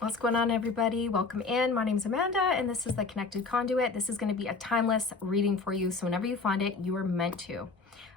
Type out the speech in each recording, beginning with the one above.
What's going on, everybody? Welcome in. My name is Amanda, and this is the Connected Conduit. This is going to be a timeless reading for you, so whenever you find it, you are meant to.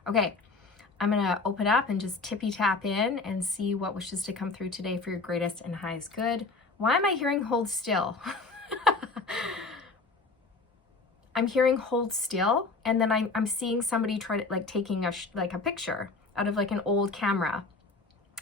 Okay, I'm going to open up and just tippy tap in and see what wishes to come through today for your greatest and highest good. Why am I hearing hold still? I'm hearing hold still, and then I'm seeing somebody try to taking a picture out of an old camera.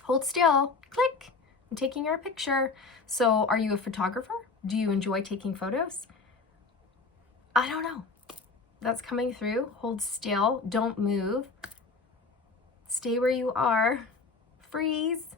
Hold still, click. I'm taking your picture. So are you a photographer? Do you enjoy taking photos? I don't know. That's coming through. Hold still. Don't move. Stay where you are. Freeze.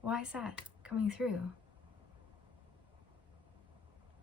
Why is that coming through?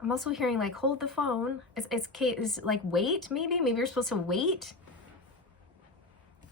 I'm also hearing hold the phone. It's like wait, maybe you're supposed to wait.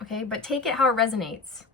Okay, but take it how it resonates.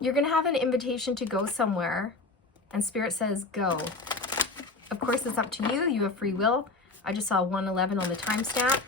You're going to have an invitation to go somewhere, and Spirit says go. Of course, it's up to you. You have free will. I just saw 111 on the timestamp.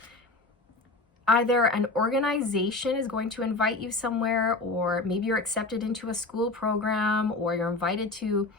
Either an organization is going to invite you somewhere, or maybe you're accepted into a school program, or you're invited to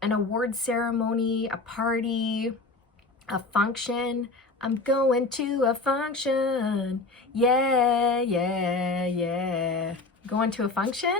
an award ceremony, a party, a function. I'm going to a function. Yeah, yeah, yeah. Going to a function?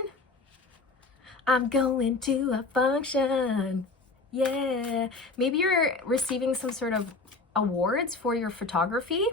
I'm going to a function. Yeah. Maybe you're receiving some sort of awards for your photography.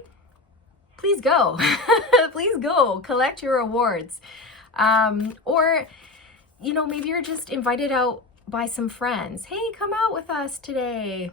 Please go. Please go. Collect your awards. Or, maybe you're just invited out by some friends. Hey, come out with us today.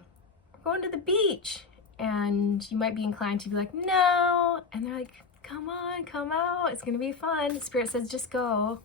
We're going to the beach. And you might be inclined to be like, no. And they're like, come on, come out. It's going to be fun. Spirit says, just go.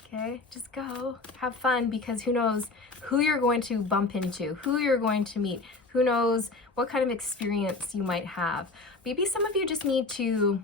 Okay, just go. Have fun, because who knows who you're going to bump into, who you're going to meet. Who knows what kind of experience you might have. Maybe some of you just need to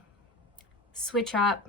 switch up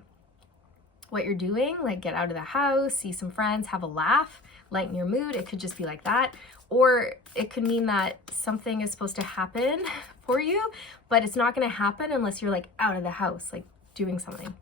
what you're doing, like get out of the house, see some friends, have a laugh, lighten your mood. It could just be like that. Or it could mean that something is supposed to happen for you, but it's not going to happen unless you're out of the house, doing something.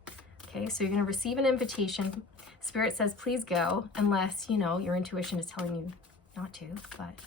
Okay, so you're going to receive an invitation. Spirit says, please go, unless, your intuition is telling you not to, but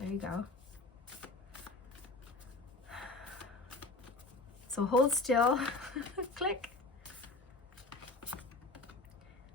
there you go. So hold still, click.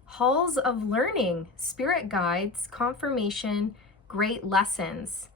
Halls of learning, spirit guides, confirmation, great lessons.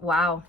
Wow.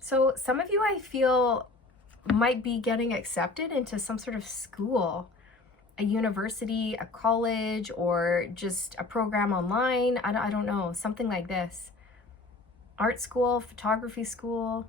So some of you, I feel, might be getting accepted into some sort of school, a university, a college, or just a program online. I don't know, something like this. Art school, photography school.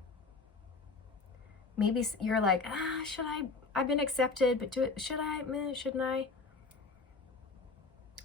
Maybe you're like, should I? I've been accepted, but should I? Shouldn't I?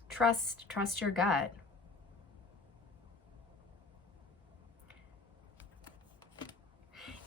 Trust your gut.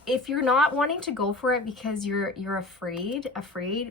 If you're not wanting to go for it because you're afraid,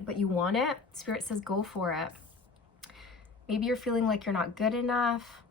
but you want it, Spirit says go for it. Maybe you're feeling like you're not good enough.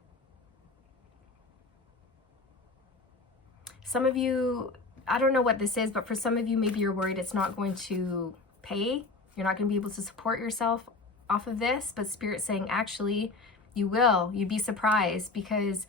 Some of you, I don't know what this is, but for some of you, maybe you're worried it's not going to pay. You're not going to be able to support yourself off of this, but Spirit's saying actually you will. You'd be surprised, because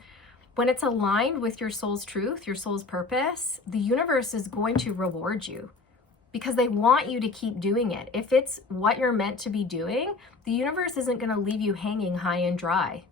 when it's aligned with your soul's truth, your soul's purpose, the universe is going to reward you, because they want you to keep doing it. If it's what you're meant to be doing, the universe isn't going to leave you hanging high and dry.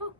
Oh,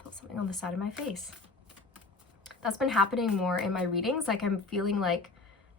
felt something on the side of my face. That's been happening more in my readings. I'm feeling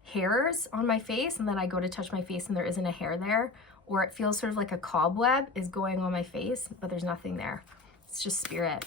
hairs on my face, and then I go to touch my face and there isn't a hair there, or it feels sort of like a cobweb is going on my face, but there's nothing there. It's just spirit.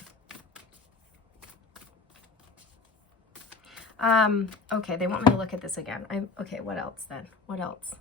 Okay, they want me to look at this again. Okay, what else then? What else?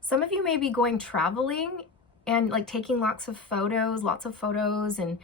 Some of you may be going traveling and taking lots of photos, and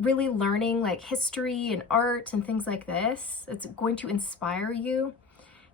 really learning like history and art and things like this. It's going to inspire you.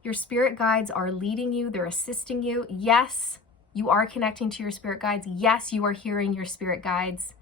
Your spirit guides are leading you. They're assisting you. Yes, you are connecting to your spirit guides. Yes, you are hearing your spirit guides.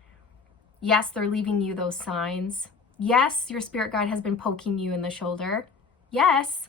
Yes, they're leaving you those signs. Yes, your spirit guide has been poking you in the shoulder. Yes.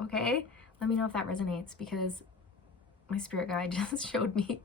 Okay. Let me know if that resonates, because my spirit guide just showed me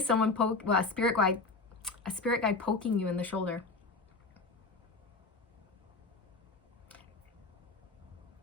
someone a spirit guide poking you in the shoulder.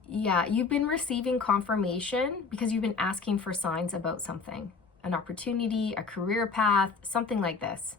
Yeah, you've been receiving confirmation because you've been asking for signs about something, an opportunity, a career path, something like this.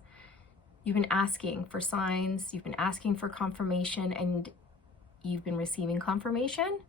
You've been asking for signs, you've been asking for confirmation, and you've been receiving confirmation.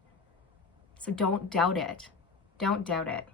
So don't doubt it. Don't doubt it.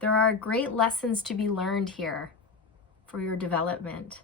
There are great lessons to be learned here for your development.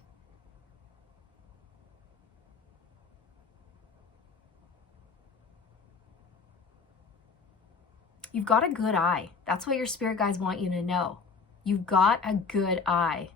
You've got a good eye. That's what your spirit guides want you to know. You've got a good eye,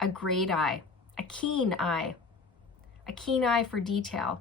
a great eye, a keen eye for detail,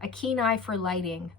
a keen eye for lighting.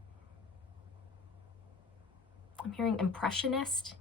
I'm hearing impressionist.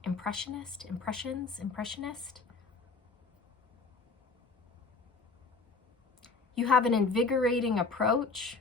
You have an invigorating approach.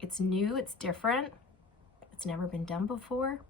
It's new, it's different. It's never been done before.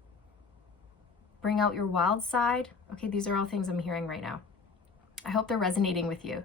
Bring out your wild side. Okay, these are all things I'm hearing right now. I hope they're resonating with you.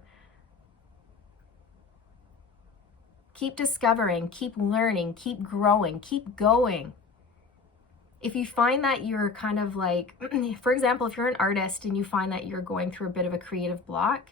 Keep discovering, keep learning, keep growing, keep going. If you find that you're kind of like, for example, if you're an artist and you find that you're going through a bit of a creative block,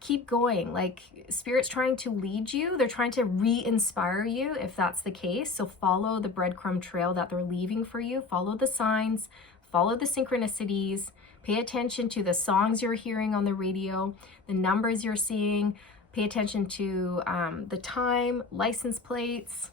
keep going. Like, Spirit's trying to lead you. They're trying to re-inspire you if that's the case. So follow the breadcrumb trail that they're leaving for you. Follow the signs, follow the synchronicities, pay attention to the songs you're hearing on the radio, the numbers you're seeing, pay attention to the time, license plates,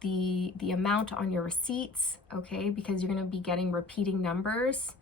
the amount on your receipts, okay? Because you're gonna be getting repeating numbers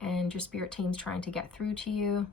and your spirit team's trying to get through to you.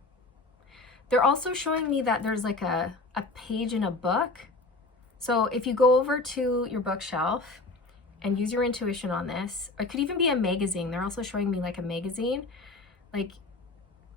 They're also showing me that there's like a page in a book. So if you go over to your bookshelf and use your intuition on this, or it could even be a magazine. They're also showing me like a magazine. Like,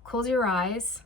close your eyes,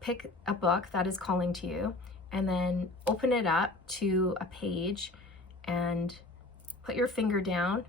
pick a book that is calling to you, and then open it up to a page and put your finger down,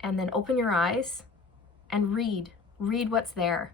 and then open your eyes and read what's there.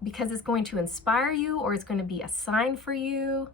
Because it's going to inspire you, or it's going to be a sign for you.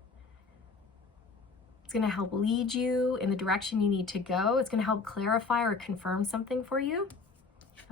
It's going to help lead you in the direction you need to go. It's going to help clarify or confirm something for you.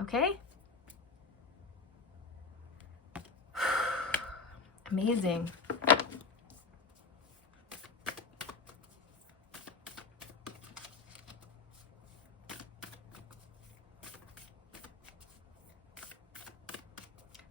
Okay? Amazing.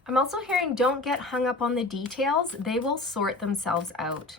I'm also hearing, don't get hung up on the details. They will sort themselves out.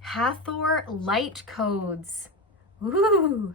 Hathor light codes. Ooh.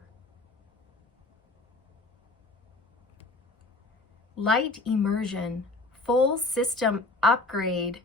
Light immersion, full system upgrade,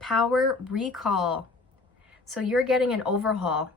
power recall. So you're getting an overhaul,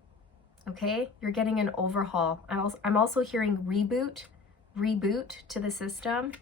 okay? You're getting an overhaul. I'm also hearing reboot to the system.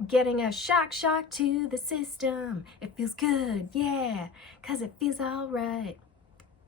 I'm getting a shock to the system. It feels good, yeah, 'cause it feels all right.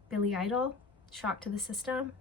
Billy Idol, shock to the system.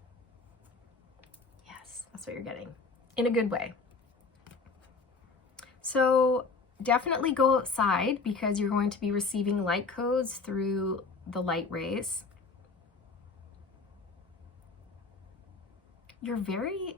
Yes, that's what you're getting, in a good way. So definitely go outside, because you're going to be receiving light codes through the light rays. You're very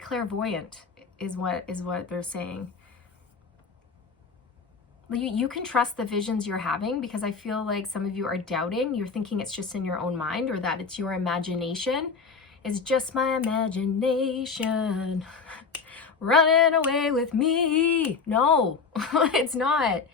clairvoyant is what they're saying. You can trust the visions you're having, because I feel like some of you are doubting. You're thinking it's just in your own mind, or that it's your imagination. It's just my imagination running away with me. No, it's not.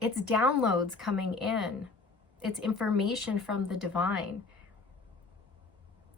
It's downloads coming in. It's information from the divine.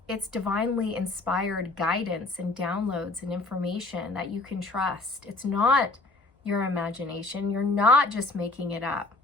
It's divinely inspired guidance and downloads and information that you can trust. It's not your imagination. You're not just making it up.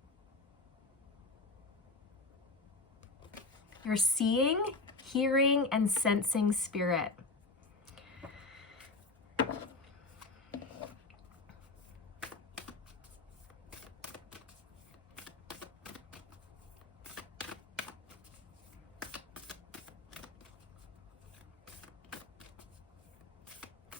You're seeing, hearing, and sensing spirit.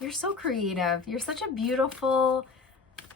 You're so creative. You're such a beautiful,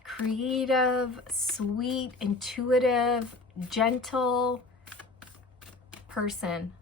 creative, sweet, intuitive, gentle person.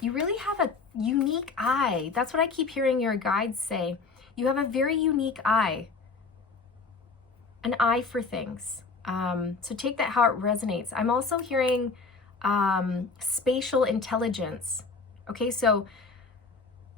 You really have a unique eye. That's what I keep hearing your guides say. You have a very unique eye. An eye for things. So take that how it resonates. I'm also hearing spatial intelligence. Okay, so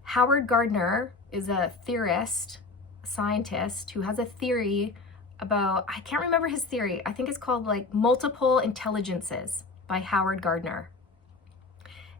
Howard Gardner is a theorist, scientist who has a theory about, I can't remember his theory. I think it's called like multiple intelligences by Howard Gardner.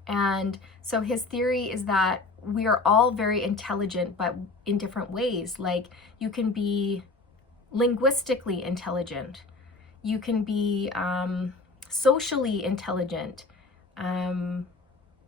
And so his theory is that we are all very intelligent, but in different ways. Like you can be linguistically intelligent. You can be socially intelligent,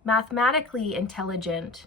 mathematically intelligent,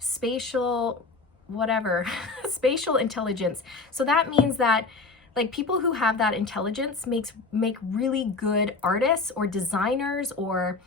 spatial, whatever, spatial intelligence. So that means that like people who have that intelligence make really good artists or designers or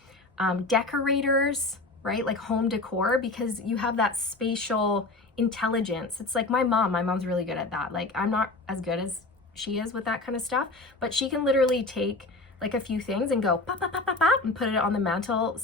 decorators, right? Like home decor, because you have that spatial intelligence. It's like my mom's really good at that. Like I'm not as good as she is with that kind of stuff, but she can literally take like a few things and go pop, pop, pop, pop, pop, and put it on the mantle,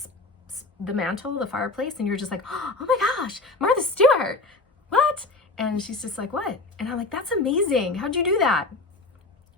the fireplace, and you're just like, oh my gosh, Martha Stewart, what? And she's just like, what? And I'm like, that's amazing. How'd you do that?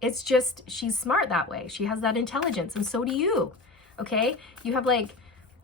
It's just, she's smart that way. She has that intelligence, and so do you. Okay? You have like,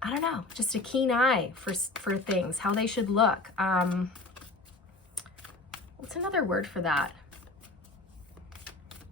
I don't know, just a keen eye for things, how they should look. What's another word for that?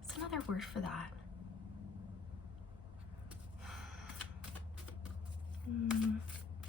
What's another word for that?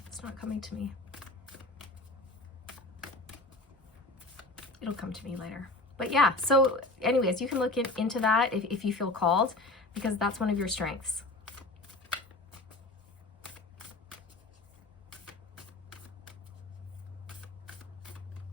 It's not coming to me. It'll come to me later. But yeah, so anyways, you can look into that if you feel called, because that's one of your strengths.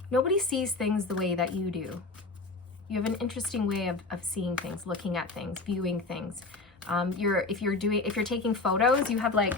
Nobody sees things the way that you do. You have an interesting way of seeing things, looking at things, viewing things. If you're taking photos, you have like,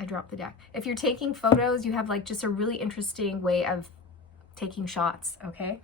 I dropped the deck. If you're taking photos, you have like just a really interesting way of taking shots, okay?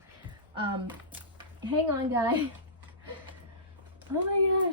Hang on, guy. Oh my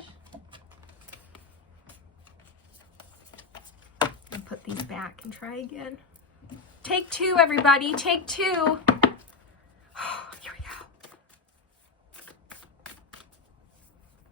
gosh. I'll put these back and try again. Take two, everybody, take two. Here we go.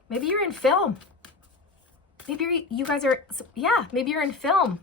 Maybe you're in film. Maybe you guys are, yeah, maybe you're in film.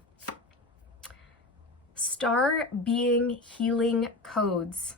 Star being healing codes.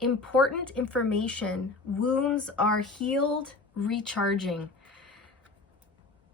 Important information. Wounds are healed, recharging.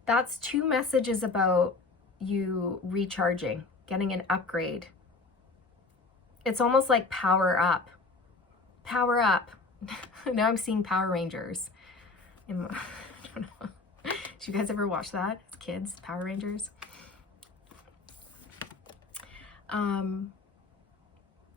That's 2 messages about you recharging, getting an upgrade. It's almost like power up. Power up. Now I'm seeing Power Rangers. I don't know. Did you guys ever watch that as kids, Power Rangers?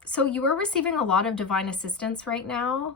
So you are receiving a lot of divine assistance right now.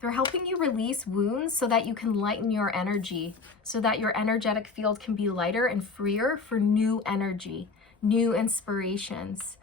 They're helping you release wounds so that you can lighten your energy, so that your energetic field can be lighter and freer for new energy, new inspirations.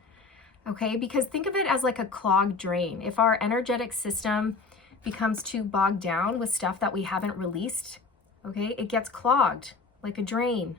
Okay, because think of it as like a clogged drain. If our energetic system becomes too bogged down with stuff that we haven't released, okay, it gets clogged like a drain.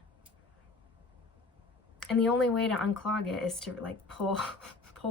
And the only way to unclog it is to like pull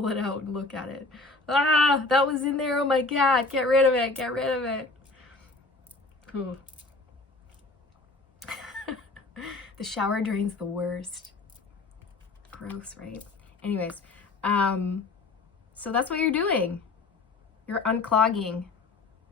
it out and look at it. Ah, that was in there. Oh my God, get rid of it. Get rid of it. Cool. The shower drain's the worst. Gross, right? Anyways, so that's what you're doing. You're unclogging.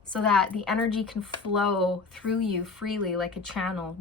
so that the energy can flow through you freely like a channel.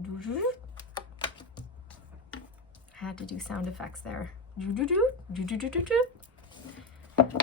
I had to do sound effects there.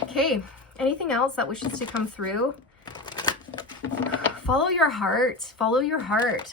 Okay, anything else that wishes to come through? Follow your heart,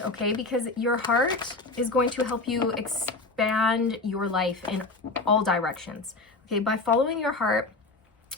okay? Because your heart is going to help you expand your life in all directions, okay? By following your heart,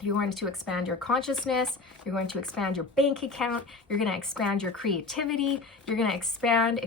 you're going to expand your consciousness, you're going to expand your bank account, you're going to expand your creativity, you're going to expand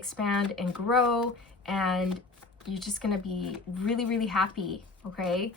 and grow, and you're just going to be really, really happy, okay?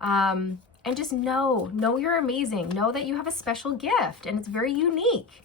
And just know you're amazing. Know that you have a special gift and it's very unique.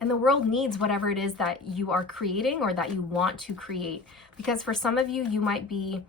And the world needs whatever it is that you are creating or that you want to create. Because for some of you, you might be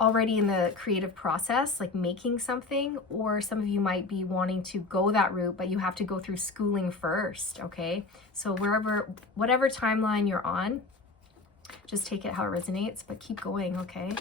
already in the creative process, like making something, or some of you might be wanting to go that route, but you have to go through schooling first, okay? So whatever timeline you're on, just take it how it resonates, but keep going, okay?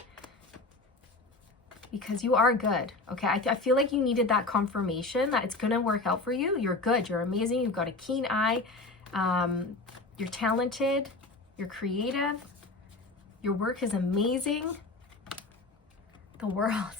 Because you are good, okay? I feel like you needed that confirmation that it's gonna work out for you. You're good, you're amazing, you've got a keen eye, you're talented, you're creative, your work is amazing. The world,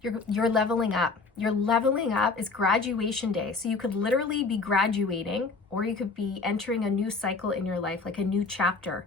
you're leveling up. You're leveling up. It's graduation day. So you could literally be graduating, or you could be entering a new cycle in your life, like a new chapter.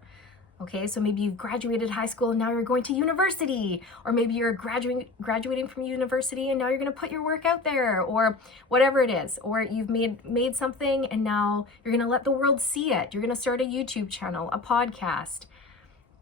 Okay, so maybe you've graduated high school and now you're going to university, or maybe you're graduating from university and now you're going to put your work out there, or whatever it is, or you've made something and now you're going to let the world see it. You're going to start a YouTube channel, a podcast,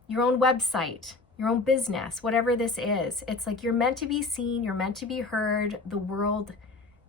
your own website, your own business, whatever this is. It's like you're meant to be seen, you're meant to be heard. The world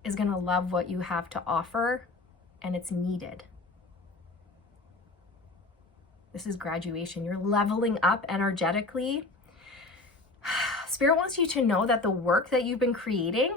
is going to love what you have to offer, and it's needed. This is graduation. You're leveling up energetically. Spirit wants you to know that the work that you've been creating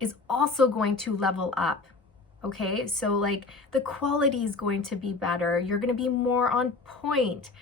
is also going to level up. Okay, so like the quality is going to be better. You're going to be more on point.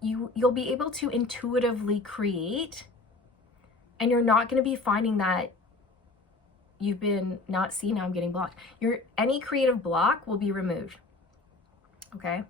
You'll be able to intuitively create, and you're not going to be finding that you've been not seen. Now I'm getting blocked. Any creative block will be removed. Okay.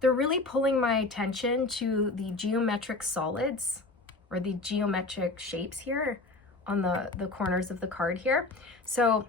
They're really pulling my attention to the geometric solids, or the geometric shapes here on the corners of the card here. So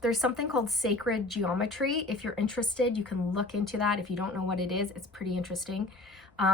there's something called sacred geometry. If you're interested, you can look into that. If you don't know what it is, it's pretty interesting.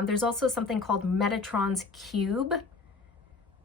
There's also something called Metatron's cube.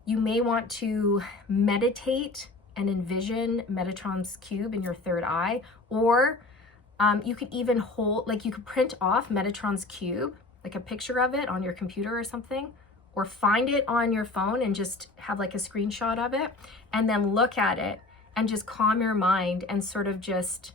You may want to meditate and envision Metatron's cube in your third eye, or you could even you could print off Metatron's cube, like a picture of it on your computer or something, or find it on your phone and just have like a screenshot of it, and then look at it and just calm your mind and sort of just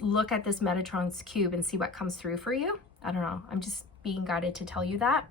look at this Metatron's cube and see what comes through for you. I don't know. I'm just being guided to tell you that.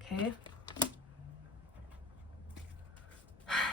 Okay.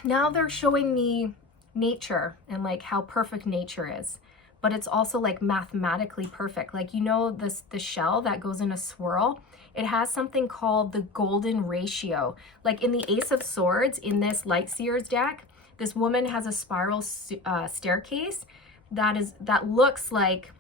Now they're showing me nature and like how perfect nature is. But it's also like mathematically perfect. Like, you know, the shell that goes in a swirl, it has something called the golden ratio. Like in the Ace of Swords, in this Light Seers deck, this woman has a spiral staircase that looks like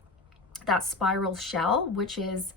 that spiral shell, which is,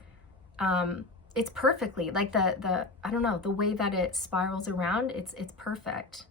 it's perfectly, like I don't know, the way that it spirals around, it's perfect.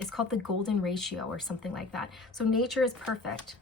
It's called the golden ratio or something like that. So nature is perfect.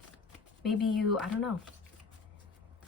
Maybe you, I don't know,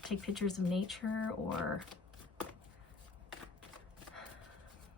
take pictures of nature, or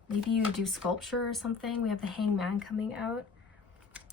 maybe you do sculpture or something. We have the Hangman coming out.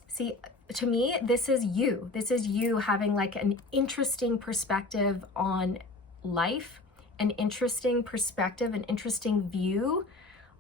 See, to me, this is you. This is you having like an interesting perspective on life, an interesting perspective, an interesting view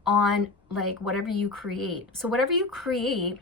on like whatever you create. So whatever you create,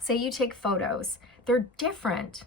say you take photos, they're different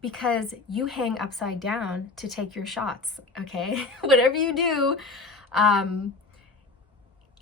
because you hang upside down to take your shots, okay? Whatever you do,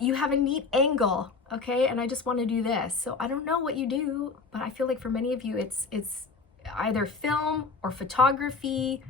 you have a neat angle, okay? And I just want to do this. So I don't know what you do, but I feel like for many of you, it's either film or photography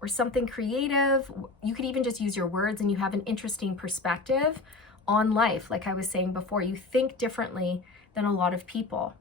or something creative. You could even just use your words and you have an interesting perspective on life. Like I was saying before, you think differently than a lot of people,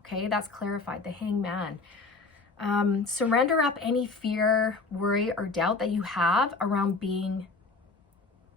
okay? That's clarified, the hangman. Surrender up any fear, worry, or doubt that you have around being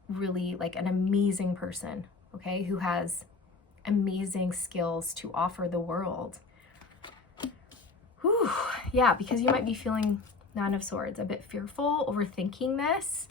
really like an amazing person, okay, who has amazing skills to offer the world. Whew. Yeah, because you might be feeling Nine of Swords, a bit fearful, overthinking this.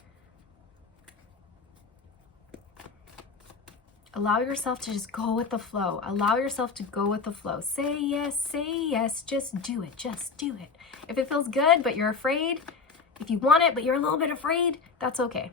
Allow yourself to just go with the flow. Allow yourself to go with the flow. Say yes, just do it, just do it. If it feels good, but you're afraid, if you want it, but you're a little bit afraid, that's okay.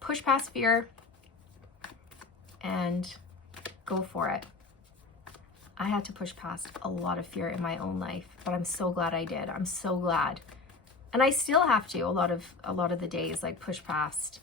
Push past fear and go for it. I had to push past a lot of fear in my own life, but I'm so glad I did. I'm so glad. And I still have to a lot of the days, like push past,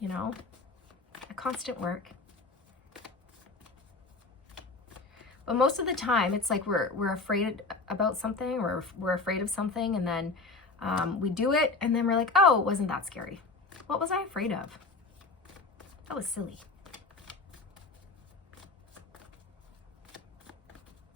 you know, a constant work. But most of the time it's like we're afraid about something, or we're afraid of something, and then we do it, and then we're like, oh, it wasn't that scary. What was I afraid of? That was silly.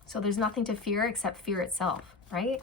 So there's nothing to fear except fear itself, right?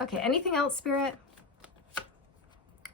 Okay, anything else, Spirit?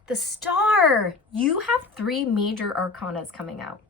The Star. You have 3 major arcanas coming out.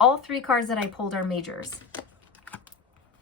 All 3 cards that I pulled are majors.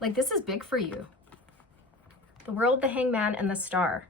Like, this is big for you. The World, the Hangman, and the Star.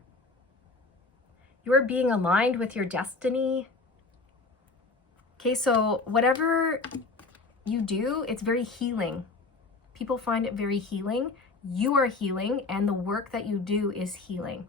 You are being aligned with your destiny. Okay, so whatever you do, it's very healing. People find it very healing. You are healing, and the work that you do is healing.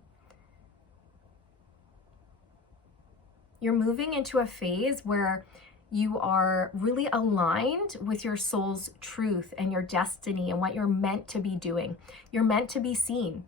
You're moving into a phase where you are really aligned with your soul's truth and your destiny and what you're meant to be doing. You're meant to be seen.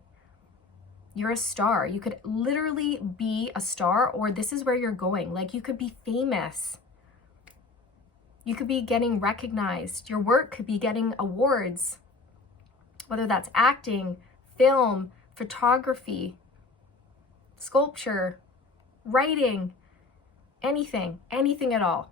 You're a star. You could literally be a star, or this is where you're going. Like, you could be famous. You could be getting recognized. Your work could be getting awards, whether that's acting, film, photography, sculpture, writing, anything at all.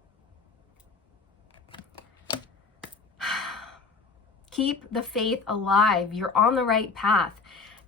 Keep the faith alive. You're on the right path.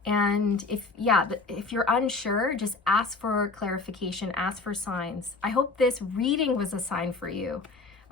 And if you're unsure, just ask for clarification, ask for signs. I hope this reading was a sign for you,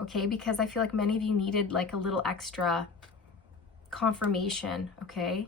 okay? Because I feel like many of you needed like a little extra confirmation, okay?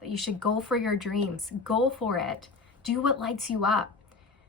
That you should go for your dreams. Go for it. Do what lights you up.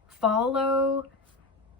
Follow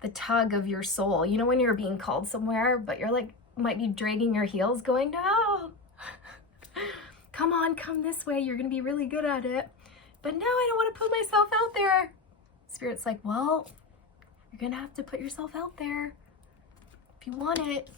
the tug of your soul. You know, when you're being called somewhere, but you're like, might be dragging your heels going, no, come on, come this way. You're going to be really good at it. But no, I don't want to put myself out there. Spirit's like, well, you're going to have to put yourself out there if you want it.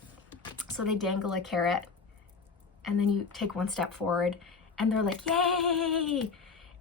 So they dangle a carrot, and then you take one step forward, and they're like, yay.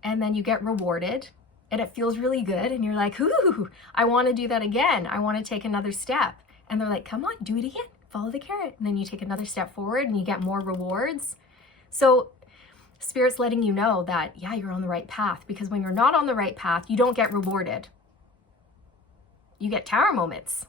And then you get rewarded. And it feels really good. And you're like, ooh, I want to do that again. I want to take another step. And they're like, come on, do it again. Follow the carrot. And then you take another step forward and you get more rewards. So Spirit's letting you know that, yeah, you're on the right path. Because when you're not on the right path, you don't get rewarded. You get tower moments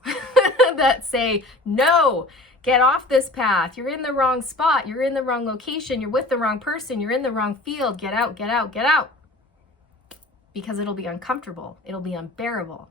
that say, no, get off this path. You're in the wrong spot. You're in the wrong location. You're with the wrong person. You're in the wrong field. Get out, get out, get out. Because it'll be uncomfortable. It'll be unbearable,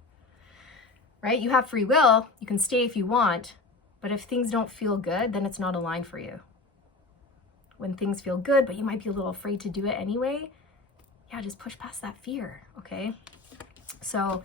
right? You have free will. You can stay if you want, but if things don't feel good, then it's not aligned for you. When things feel good, but you might be a little afraid to do it anyway, yeah, just push past that fear, okay? So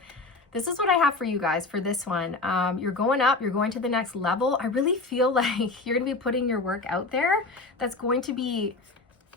this is what I have for you guys for this one. You're going up, you're going to the next level. I really feel like you're gonna be putting your work out there. That's going to be,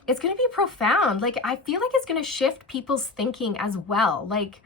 it's going to be profound. Like, I feel like it's going to shift people's thinking as well. Like,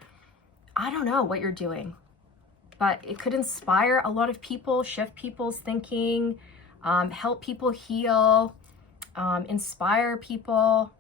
I don't know what you're doing, but it could inspire a lot of people, shift people's thinking, help people heal, inspire people.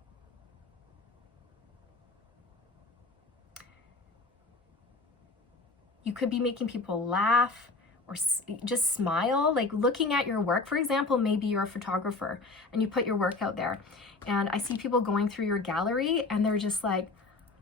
You could be making people laugh or just smile, like looking at your work. For example, maybe you're a photographer and you put your work out there. And I see people going through your gallery and they're just like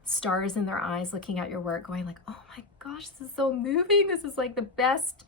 stars in their eyes looking at your work going like, oh my gosh, this is so moving. This is like the best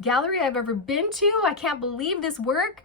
gallery I've ever been to. I can't believe this work.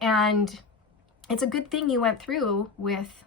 And it's a good thing you went through with,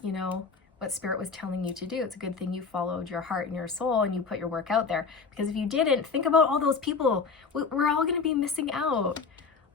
you know, what Spirit was telling you to do. It's a good thing you followed your heart and your soul and you put your work out there. Because if you didn't, think about all those people. We're all going to be missing out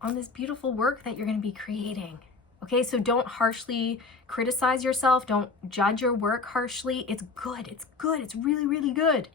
on this beautiful work that you're going to be creating. Okay, so don't harshly criticize yourself. Don't judge your work harshly. It's good. It's good. It's really, really good.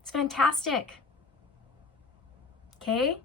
It's fantastic. Okay?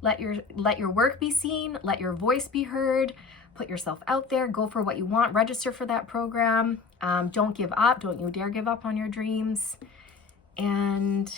Let your work be seen. Let your voice be heard. Put yourself out there. Go for what you want. Register for that program. Don't give up. Don't you dare give up on your dreams. And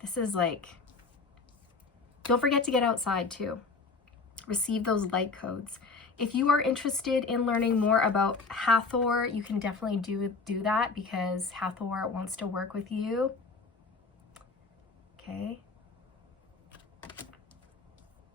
this is like, don't forget to get outside too. Receive those light codes. If you are interested in learning more about Hathor, you can definitely do that because Hathor wants to work with you. Okay.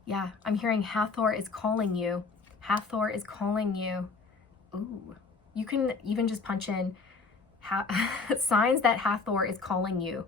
Yeah, I'm hearing Hathor is calling you. Hathor is calling you. Ooh, you can even just punch in signs that Hathor is calling you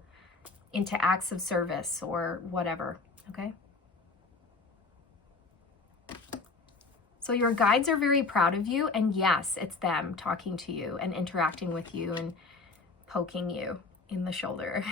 into acts of service or whatever, okay? So your guides are very proud of you, and yes, it's them talking to you and interacting with you and poking you in the shoulder.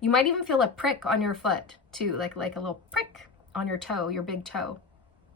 You might even feel a prick on your foot too, like a little prick on your toe, your big toe,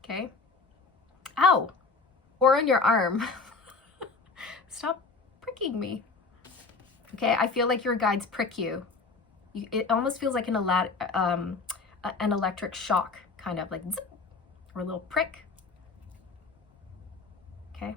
okay? Ow, or on your arm. Stop pricking me. Okay, I feel like your guides prick you. It almost feels like an electric shock, kind of like zip, or a little prick. Okay.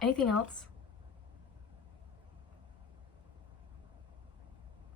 Anything else?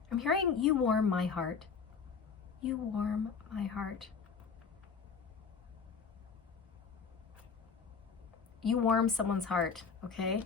I'm hearing you warm my heart. You warm my heart. You warm someone's heart, okay?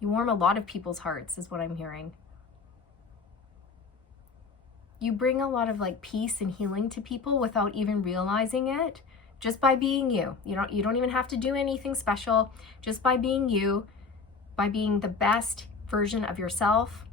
You warm a lot of people's hearts is what I'm hearing. You bring a lot of like peace and healing to people without even realizing it, just by being you. You don't even have to do anything special. Just by being you, by being the best version of yourself,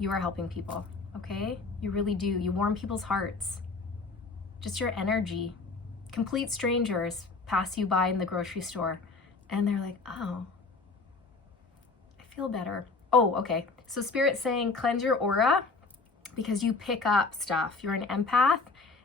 you are helping people, okay? You really do. You warm people's hearts. Just your energy. Complete strangers pass you by in the grocery store and they're like, oh, I feel better. Oh, okay. So Spirit's saying cleanse your aura because you pick up stuff. You're an empath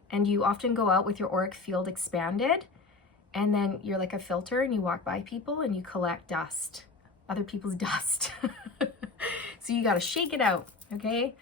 and you often go out with your auric field expanded, and then you're like a filter and you walk by people and you collect dust. Other people's dust. So you got to shake it out, okay?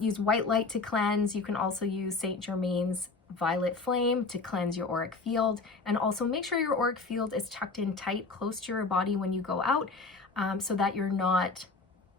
Use white light to cleanse. You can also use Saint Germain's violet flame to cleanse your auric field, and also make sure your auric field is tucked in tight close to your body when you go out, so that you're not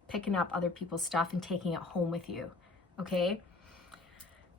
picking up other people's stuff and taking it home with you, okay?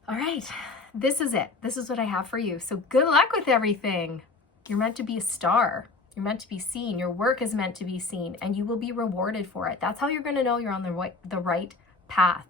All right, this is it. This is what I have for you. So good luck with everything. You're meant to be a star. You're meant to be seen. Your work is meant to be seen, and you will be rewarded for it. That's how you're going to know you're on the right path,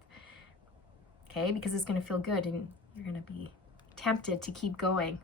okay? Because it's going to feel good, and you're going to be tempted to keep going.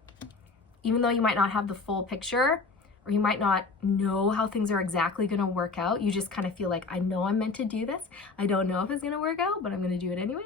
Even though you might not have the full picture, or you might not know how things are exactly going to work out, you just kind of feel like, I know I'm meant to do this. I don't know if it's going to work out, but I'm going to do it anyway.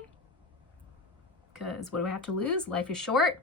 Because what do I have to lose? Life is short.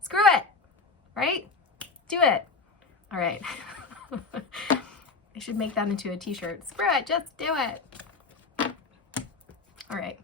Screw it, right? Do it. All right. I should make that into a t-shirt. Screw it, just do it. All right.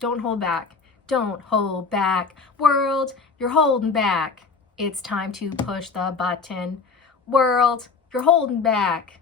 Don't hold back. Don't hold back. World, you're holding back. It's time to push the button. World, you're holding back.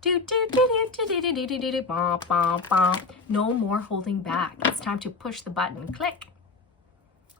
Do do do do do do do do do do bom bom bom. No more holding back. It's time to push the button. Click.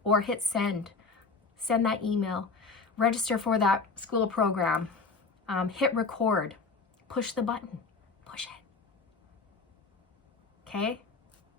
Or hit send. Send that email. Register for that school program. Hit record. Push the button. Push it. Okay?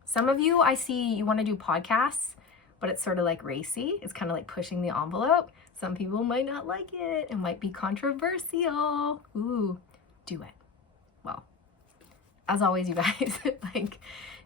Some of you, I see you want to do podcasts but it's sort of like racy. It's kind of like pushing the envelope. Some people might not like it. It might be controversial. Ooh, do it. Well, as always, you guys, like,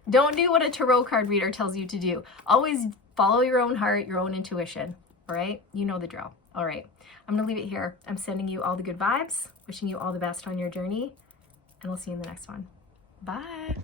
don't do what a tarot card reader tells you to do. Always follow your own heart, your own intuition. All right? You know the drill. All right. I'm going to leave it here. I'm sending you all the good vibes, wishing you all the best on your journey, and we'll see you in the next one. Bye.